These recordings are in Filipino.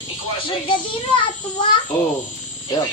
Brigadiro atwa. Oh. Yep.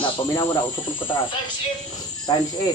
Na, paminaw mo na. 8 ko taas. Times 8.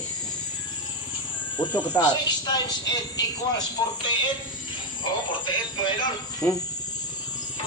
8 ko taas. 6 times 8 equals 48. Oh, 48 mga idol.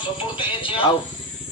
So 48 siya. Aw.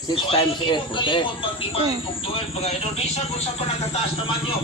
6 times 8. 48. Pag divide kung 12 mga idol. Bisa kung saan pa nagtataas naman nyo.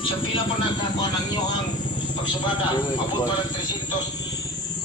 Sa pila pa nagkakuha ng nyo ang pagsubada. Abot pa ng 300.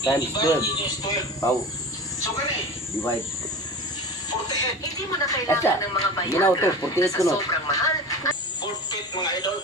Times 12. Aw. So gani. Divide. 48. Hindi mo na kailangan ng mga bayaran. Ginaw to. 48 ko no. Sobrang mahal. 48 mga idol.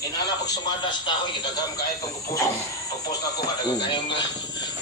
Inala pag sumada sa kahoy. Kitagam kahit kung pag-post na ko. Kadagang kanyang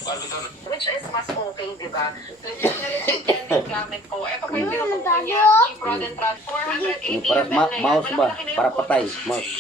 balbiton. Which is mas okay, di ba? Legit na legit yan yung gamit ko. Ito pa yung pinupunta niya. Broad and Trad. 480 Para ml na yan. mouse ba? Para patay. Mouse.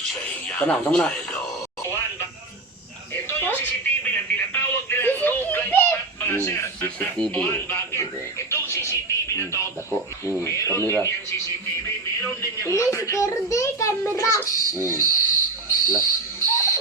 Tanaw, tama na. Ito yung CCTV na tinatawag nila no blind spot mga sir. CCTV. Itong CCTV na to. Dako. Meron Kamera. din yung CCTV. Meron din yung Ini security camera. Lah.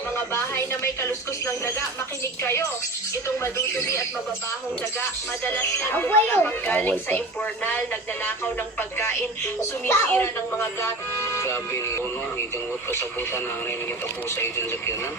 Mga bahay na may kaluskos ng daga, makinig kayo. Itong madudumi at mababahong daga, madalas yan paggaling sa imbornal, nagnanakaw ng pagkain, sumisira ng mga gamit. Grabe ni Uno, itingot pa sa buta na ang rin ito po sa itin sa kiyanan.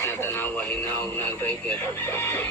Na tanawa, hinaog na driver.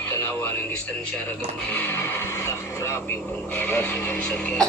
Tanawa ng distansya ragamay. Tak, grabe kung karasi ng sakyan.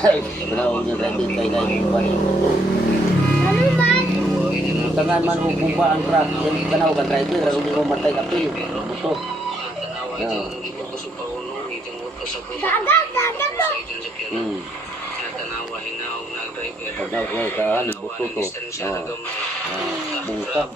Tanawa niya ready kay Lai Bani. Ano man? Tangan man mo bumba ang truck. Yan tanaw ka driver. Raro mo matay kapil. Buto. Tanawa, itingot pa sa Uno, itingot pa sa buta. Dagat Sa itin sa kiyanan. Na tanawa, hinaog na driver. Tanaw ko kaan. Buto to. Bungkak.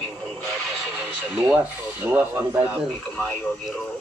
Luas. Luas ang driver. Kamayo giro.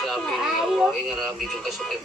Grabe niyo, inarabi yung kasukit.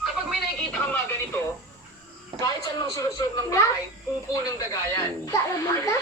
Kapag may nakikita kang mga ganito, kahit saan mong sulusot ng bahay, upo ng dagayan. Tak naman ka?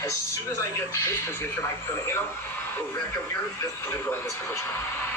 As soon as I get this position, I'm going to hit him. Go back up here. Just going to go in this position.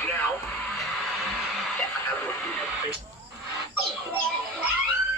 Now.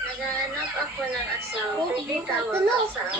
Naghahanap ako ng asawa, pwede tawag Tulog. asawa.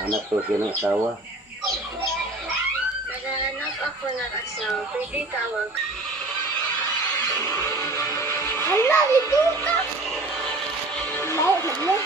Anak to siya ng asawa. Naghahanap ako ng asawa, pwede tawag. Hala, dito ka. Mau, hala.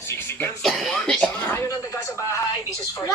Siksikan sa war. Ayaw ng daga sa bahay, this is for you.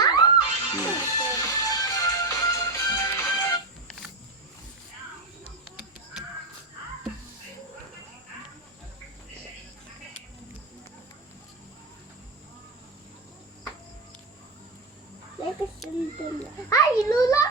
Ay, Lula.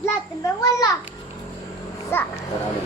Lahat na wala. Sa. Marami.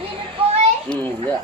Ano po eh? Ya.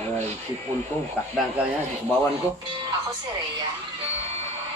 Ay, sipon ko. Takdang ka niya. Sibawan ko. Ako si Rhea.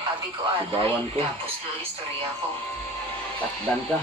Abi ko ata, Sibawan ko. tapos na ang istorya ko. Takdan ka.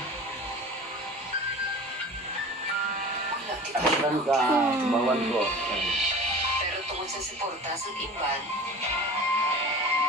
Wala, di Takdan ka. Sibawan ko. Pero tungkol sa suporta sa imban,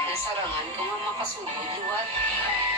nasarangan ko nga makasugod liwat.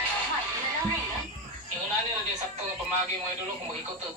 Tama, yun na lang Rhea. Yung una nila din sakto nga pamagi mo idolo kung mag-ikot to.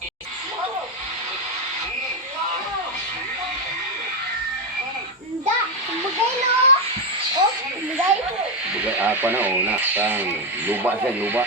Hindi. Kumagay na. Oh, kumagay. Bukan apa na oh, nakang luba siya, luba.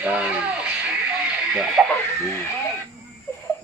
Kang ya.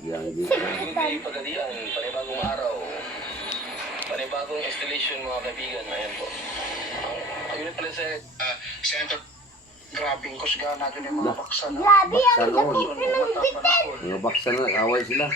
Yang gitu. May pagalian, panibagong araw. Panibagong installation mga kaibigan. Ayan po. Ang unit pala sa Center. Grabing kusga natin yung mga baksan. Grabe Baksan ang noon. gapit na ng bitin. Mga baksan na, away sila.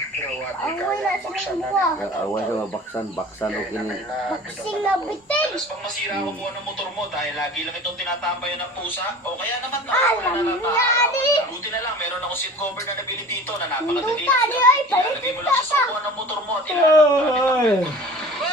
Ang wala silang buwa. Away sa mga baksan, baksan o kini. Baksing na bitin. Tapos pag masira ang buwan ng motor mo dahil lagi lang itong tinatampayan ng pusa, o kaya naman Alam niya, Adi. Buti na lang, meron akong seat cover na nabili dito na Hindi napakadali. ka, Adi, ay, Ilalagay mo lang balikin sa ka. buwan ng motor mo at ilalagay.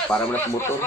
Para mo na sa motor.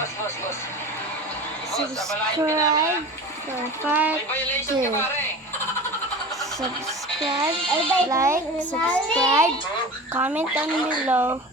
Subscribe. May violation ka pare. Subscribe, like, subscribe, comment down below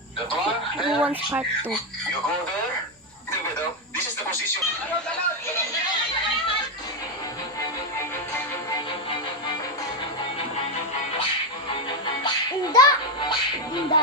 who wants part 2. You go there, leave it up. This is the position. Hindi. Hindi.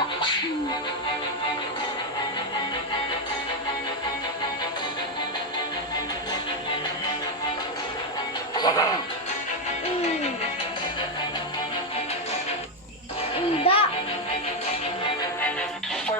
Hindi.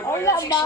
Wala ba?